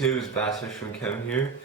YouTube's Bass Fisherman Kevin here,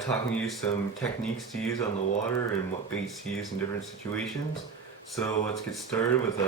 talking to you some techniques to use on the water and what baits to use in different situations. So let's get started with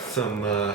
some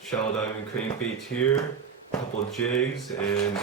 shallow diving crankbaits here, a couple of jigs, and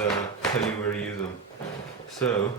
tell you where to use them. So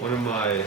one of my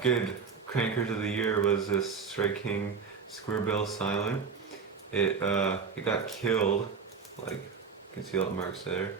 good crankers of the year was this Strike King Squarebill Silent. It got killed, like you can see all the marks there.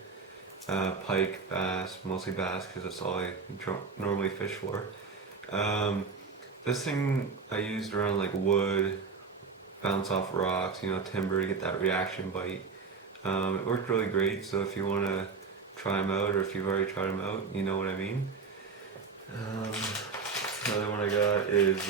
Pike, bass, mostly bass because that's all I normally fish for. This thing I used around like wood, bounce off rocks, timber to get that reaction bite. It worked really great, so if you want to try them out or if you've already tried them out, you know what I mean. Another one I got is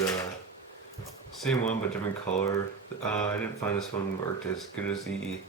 same one but different color. I didn't find this one worked as good as the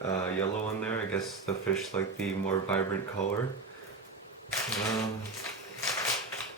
yellow one there. I guess the fish like the more vibrant color.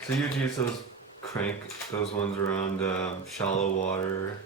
So you'd use those ones around shallow water,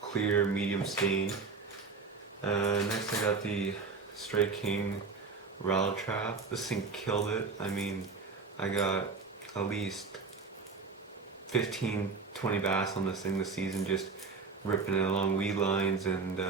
clear, medium stain. Next I got the Strike King Rattle Trap. This thing killed it. I mean, I got at least 15-20 bass on this thing this season, just ripping it along weed lines and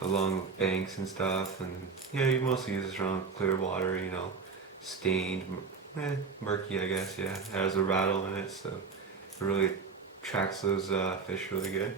along banks and stuff. And yeah, you mostly use this around clear water, stained, murky, I guess. Yeah, it has a rattle in it, so it really attracts those fish really good.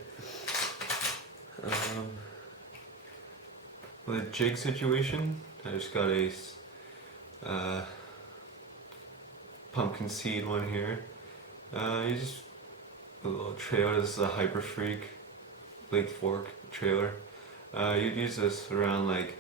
With a jig situation, I just got a pumpkin seed one here. You just a little trailer. This is a Hyper Freak Lake Fork trailer. You'd use this around like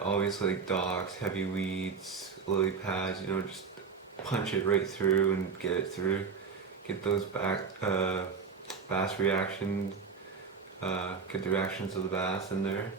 obviously like docks, heavy weeds, lily pads. Just punch it right through and get it through. Get those bass reactions. Get the reactions of the bass in there.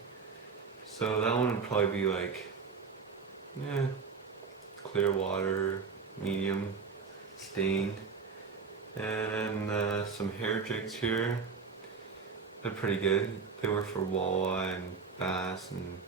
So that one would probably be like, clear water, medium, stained. And then some hair jigs here. They're pretty good. They work for walleye and bass, and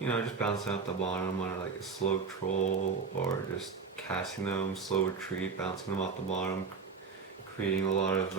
just bouncing out the bottom on like a slow troll or just casting them, slow retreat, bouncing them off the bottom, creating a lot of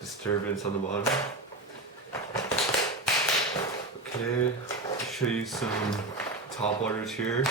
disturbance on the bottom. Okay, I'll show you some topwaters here.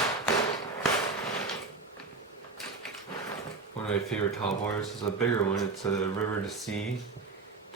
One of my favorite topwaters is a bigger one. It's a River to Sea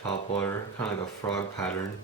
topwater, kind of like a frog pattern.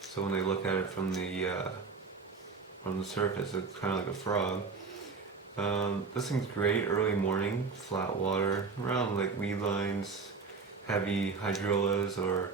So when they look at it from the surface, it's kind of like a frog. This thing's great early morning, flat water, around like weed lines, heavy hydrillas or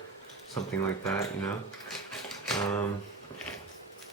something like that.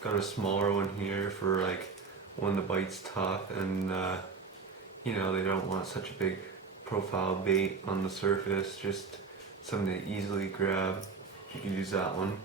Got a smaller one here for like when the bite's tough and they don't want such a big profile bait on the surface, just something to easily grab. You can use that one.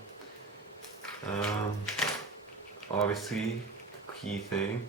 Obviously, key thing,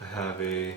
I have a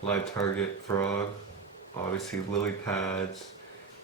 live target frog, obviously lily pads,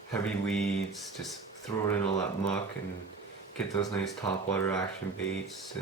heavy weeds, just throw in all that muck and get those nice topwater action baits.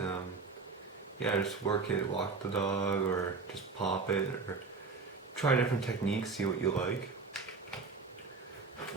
Just work it, walk the dog, or just pop it, or try different techniques, see what you like.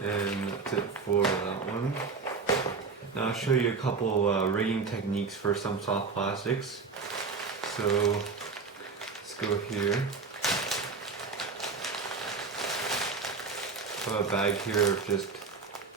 And that's it for that one. Now I'll show you a couple rigging techniques for some soft plastics. So let's go here. I have a bag here of just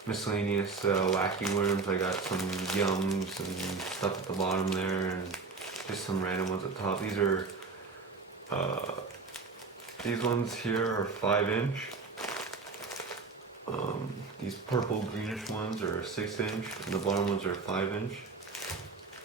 miscellaneous wacky worms. I got some yums and stuff at the bottom there, and just some random ones at the top. These ones here are 5-inch. These purple greenish ones are 6-inch, and the bottom ones are 5-inch.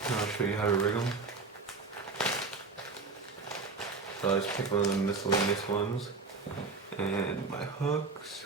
And I'll show you how to rig them. So I just pick one of the miscellaneous ones, and my hooks.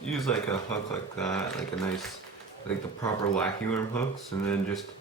Use like a hook like that, like a nice, like the proper wacky worm hooks, and then just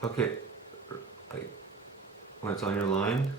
hook it like when it's on your line,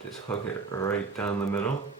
just hook it right down the middle.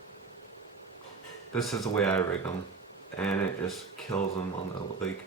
This is the way I rig them. and it just kills them on the lake.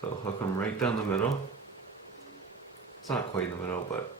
So hook them right down the middle. It's not quite in the middle, but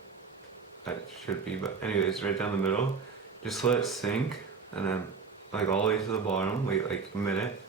it should be. But anyways, right down the middle. Just let it sink, and then like all the way to the bottom. Wait like a minute.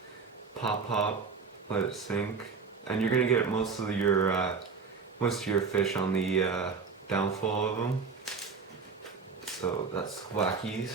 Pop, pop. Let it sink, and you're gonna get most of your fish on the downfall of them. So that's wackies.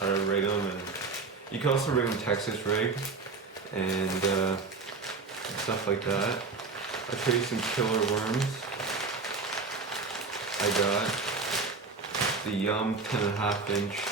How to rig them, and you can also rig them Texas rig and stuff like that. I'll show you some killer worms. I got the Yum 10.5 inch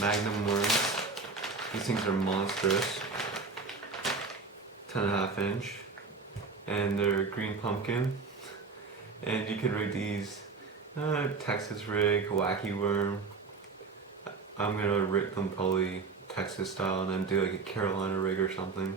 Magnum worms. These things are monstrous. 10.5 inch, and they're green pumpkin. And you can rig these Texas rig, wacky worm. I'm gonna rig them probably Texas style, and then do like a Carolina rig or something,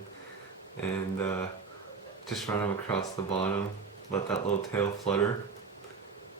and just run them across the bottom. Let that little tail flutter.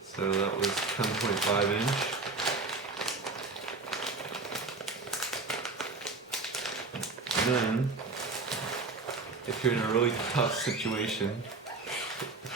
So that was 10.5 inch. And then, if you're in a really tough situation,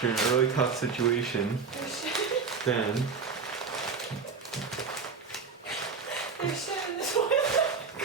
then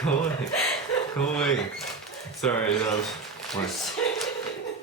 go away. Sorry, that was my.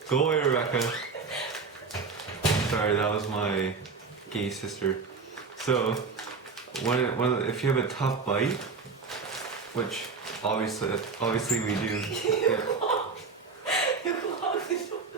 Go away, Rebecca. Sorry, that was my gay sister. So, if you have a tough bite, which obviously we do.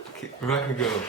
Okay, Rebecca, go.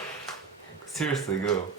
Seriously, go.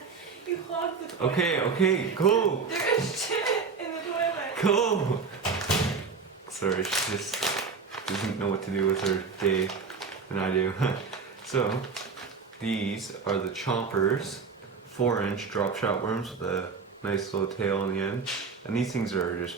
You clogged the toilet. Okay, go. There is shit in the toilet. Go. Sorry, she just doesn't know what to do with her day, and I do. So, these are the Chompers 4-inch drop shot worms with a nice little tail on the end. And these things are just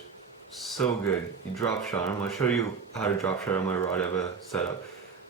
so good. You drop shot them. I'll show you how to drop shot on my rod. I have a setup.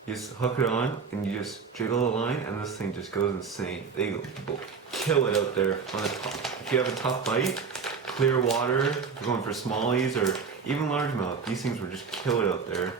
You just hook it on and you just jiggle the line, and this thing just goes insane. They will kill it out there on the top. If you have a tough bite, clear water, if you're going for smallies or even largemouth, these things will just kill it out there.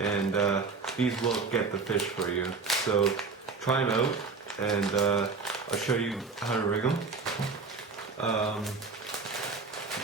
And these will get the fish for you. So try them out, and I'll show you how to rig them.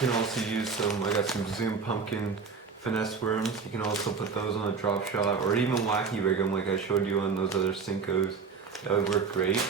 You can also use some, I got some Zoom Pumpkin finesse worms. You can also put those on a drop shot, or even wacky rig them like I showed you on those other Cincos. That would work great.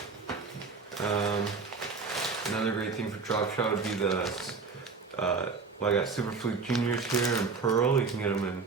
Another great thing for drop shot would be the, well, I got Super Fluke Juniors here and Pearl. You can get them in,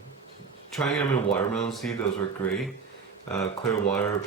try and get them in watermelon seed, those work great. Clear water,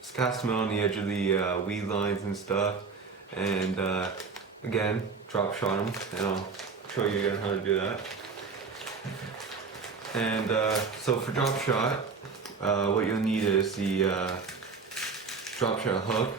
just cast them out on the edge of the weed lines and stuff. And again, drop shot them, and I'll show you again how to do that. And so for drop shot, what you'll need is the drop shot hook,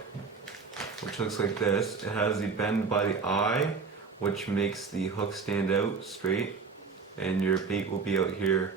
which looks like this. It has the bend by the eye, which makes the hook stand out straight, and your bait will be out here.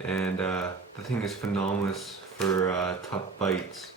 And the thing is phenomenal for tough bites.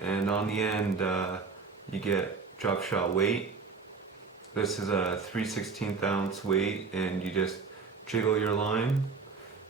And on the end, you get drop shot weight. This is a 3/16 ounce weight, and you just jiggle your line,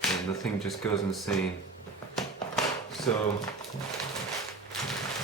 and the thing just goes insane. So,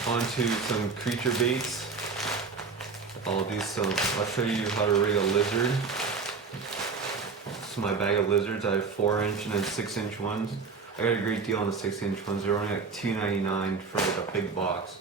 onto some creature baits. I'll show you how to rig a lizard. This is my bag of lizards. I have 4-inch and then 6-inch ones. I got a great deal on the 6-inch ones. They're only like $2.99 for like a big box.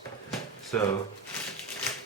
So,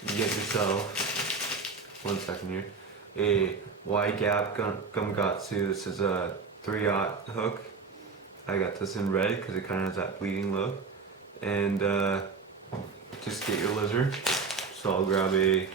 you get yourself, 1 second here, a Y-Gap Gumgatsu. This is a 3/0 hook. I got this in red because it kind of has that bleeding look. And just get your lizard. So I'll grab a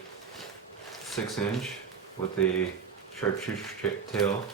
6-inch with a sharpshooter tail.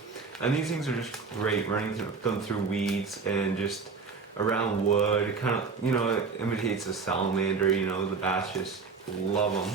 And these things are just great, running them through weeds and just around wood. It kind of, it imitates a salamander, the bass just love them.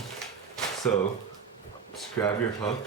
So just grab your hook.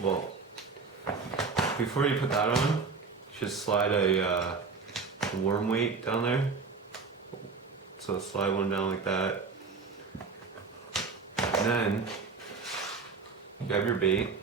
Well, before you put that on, just slide a worm weight down there. So slide one down like that. And then grab your bait,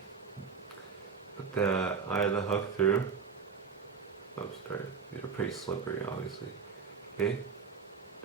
put the eye of the hook through, Oops, sorry. These are pretty slippery, obviously. Okay.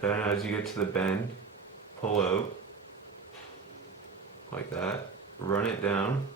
Then as you get to the bend, pull out like that. Run it down.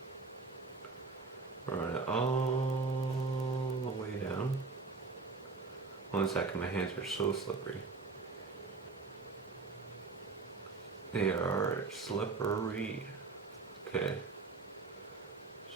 Run it all the way down. 1 second, my hands are so slippery. They are slippery. Okay.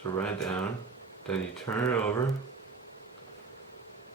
So run it down. Then you turn it over. You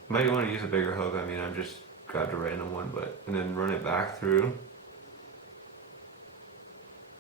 might want to use a bigger hook. I mean, I've just grabbed a random one, but and then run it back through.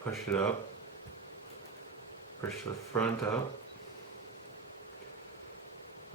Push it up. Push the front up.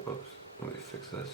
Whoops. Let me fix this.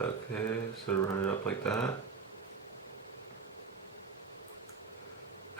Okay, so run it up like that.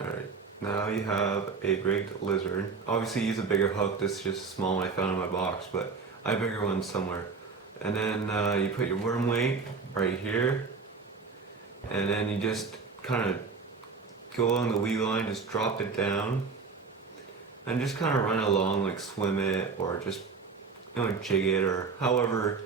Alright, now you have a rigged lizard. Obviously use a bigger hook, this is just a small one I found in my box, but I have bigger ones somewhere. And then you put your worm weight right here, and then you just kind of go along the weed line, just drop it down, and just kind of run along, like swim it, or just, you know, jig it, or however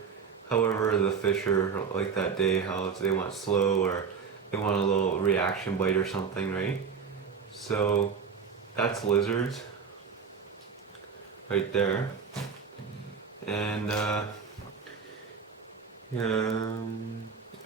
the fish are like that day, how they want slow, or they want a little reaction bite or something, right? So that's lizards right there. And I'll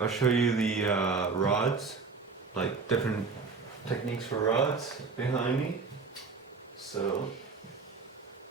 show you the rods, like different techniques for rods behind me. So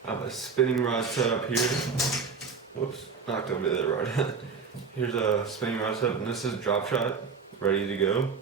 I have a spinning rod set up here. Whoops, knocked over the other rod. Here's a spinning rod set up, and this is drop shot, ready to go.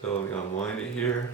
So I'm gonna wind it here.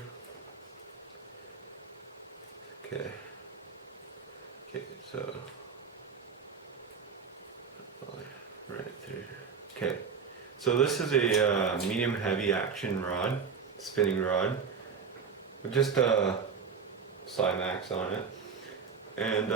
Okay. Okay, so right through. Okay, so this is a medium heavy action rod, spinning rod, with just a Cymax on it, and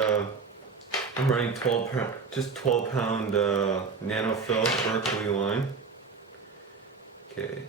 I'm running 12 pound NanoFil Berkeley line. Okay,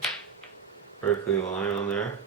Berkeley line on there,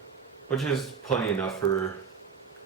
which is plenty enough for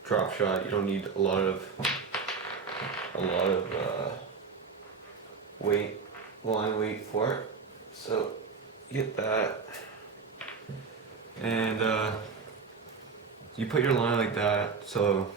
drop shot. You don't need a lot of line weight for it. So get that, and you put your line like that. So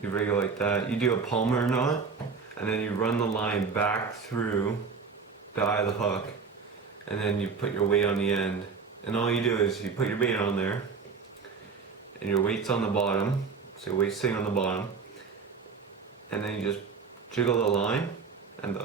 you rig it like that. You do a Palmer knot, and then you run the line back through the eye of the hook, and then you put your weight on the end. And all you do is you put your bait on there, and your weight's on the bottom, so your weight's sitting on the bottom, and then you just jiggle the line, and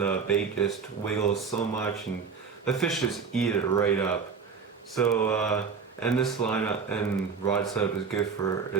the bait just wiggles so much, and the fish just eat it right up. So and this line and rod setup is good for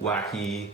wacky,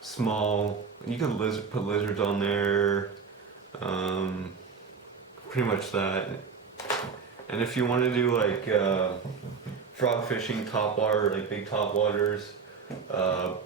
small. You can put lizards on there, pretty much that. And if you want to do like frog fishing, topwater, like big topwaters,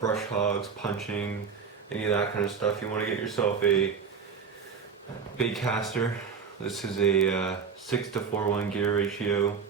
brush hogs, punching, any of that kind of stuff, you want to get yourself a bait caster. This is a 6:4:1 gear ratio.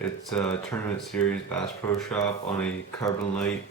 It's a tournament series Bass Pro Shop on a carbon light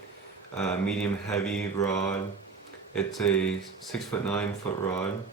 medium heavy rod. It's a 6'9" rod,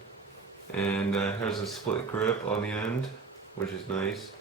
and it has a split grip on the end, which is nice.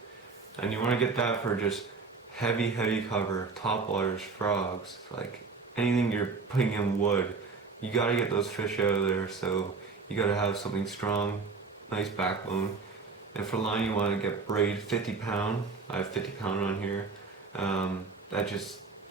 And you want to get that for just heavy cover, topwaters, frogs, like anything you're putting in wood. You got to get those fish out of there, so you got to have something strong, nice backbone. And for line, you want to get braid 50 pound. I have 50 pound on here.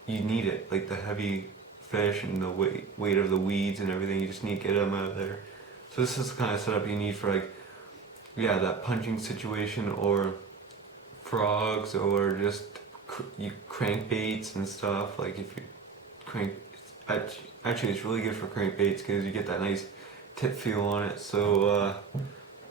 You need it, like the heavy fish and the weight of the weeds and everything. You just need to get them out of there. So this is the kind of setup you need for that punching situation, or frogs, or just crankbaits and stuff. Like if you actually it's really good for crankbaits because you get that nice tip feel on it. So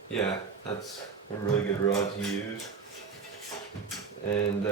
yeah, that's a really good rod to use. And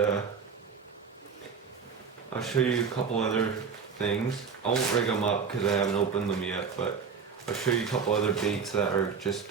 I'll show you a couple other things. I won't rig them up because I haven't opened them yet, but I'll show you a couple other baits that are just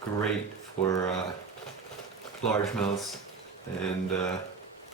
great for largemouths and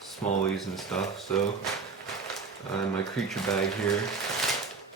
smallies and stuff. So My creature bag here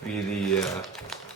be the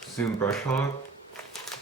Zoom Brush Hog.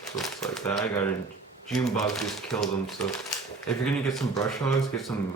So it's like that. I got a June bug, just killed them. So if you're gonna get some brush hogs, get some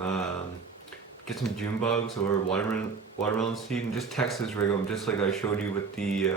June bugs or watermelon seed, and just Texas rig them, just like I showed you with the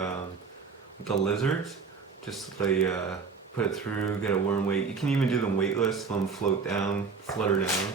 lizards. Just put it through, get a worm weight. You can even do them weightless, let them float down, flutter down.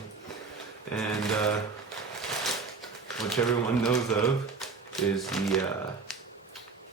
And which everyone knows of is the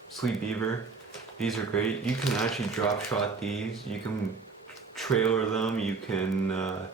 Sweet Beaver. These are great. You can actually drop shot these. You can trailer them. You can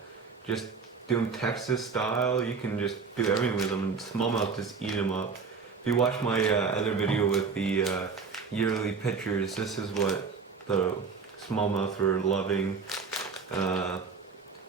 just do them Texas style. You can just do everything with them. And smallmouth just eat them up. If you watch my other video with the yearly pictures, this is what the smallmouth were loving.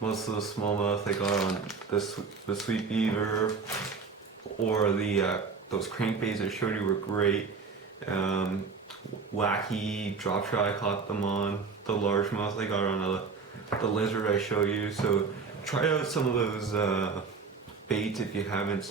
Most of the smallmouth I got on the Sweet Beaver or the those crankbaits I showed you were great. Wacky drop shot I caught them on. The largemouth I got on the lizard I show you. So try out some of those baits if you haven't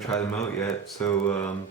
tried them out yet. So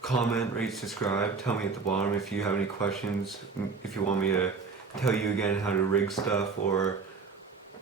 comment, rate, subscribe. Tell me at the bottom if you have any questions. If you want me to tell you again how to rig stuff, or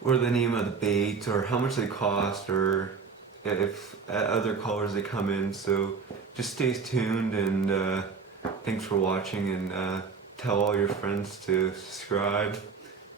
the name of the bait, or how much they cost, or if other colors they come in. So just stay tuned, and thanks for watching, and tell all your friends to subscribe,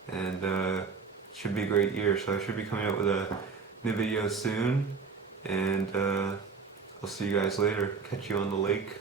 and it should be a great year. So I should be coming out with a new video soon, and I'll see you guys later. Catch you on the lake.